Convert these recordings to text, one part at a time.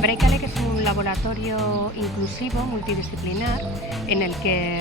Breakale es un laboratorio inclusivo, multidisciplinar, en el que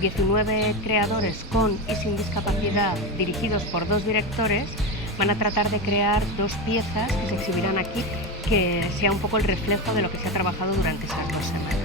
19 creadores con y sin discapacidad, dirigidos por 2 directores, van a tratar de crear 2 piezas que se exhibirán aquí, que sea un poco el reflejo de lo que se ha trabajado durante esas 2 semanas.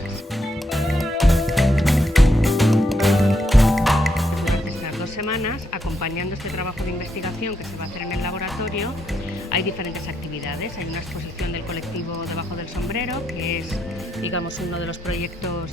Durante estas 2 semanas, acompañando este trabajo de investigación que se va a hacer en el laboratorio, hay diferentes actividades. Hay una exposición del colectivo Debajo del Sombrero, que es, digamos, uno de los proyectos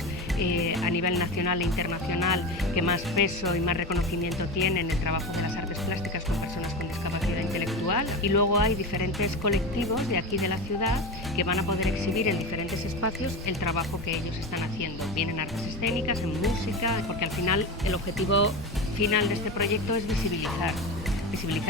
a nivel nacional e internacional que más peso y más reconocimiento tiene en el trabajo de las artes plásticas con personas con discapacidad intelectual. Y luego hay diferentes colectivos de aquí de la ciudad que van a poder exhibir en diferentes espacios el trabajo que ellos están haciendo, bien en artes escénicas, en música, porque al final el objetivo final de este proyecto es visibilizar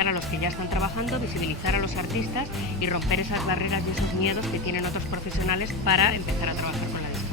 a los que ya están trabajando, visibilizar a los artistas y romper esas barreras y esos miedos que tienen otros profesionales para empezar a trabajar con la discapacidad.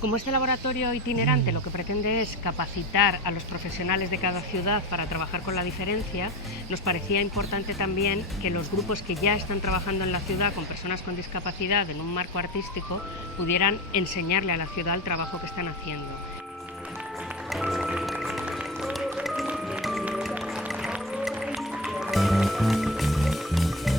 Como este laboratorio itinerante lo que pretende es capacitar a los profesionales de cada ciudad para trabajar con la diferencia, nos parecía importante también que los grupos que ya están trabajando en la ciudad con personas con discapacidad en un marco artístico pudieran enseñarle a la ciudad el trabajo que están haciendo.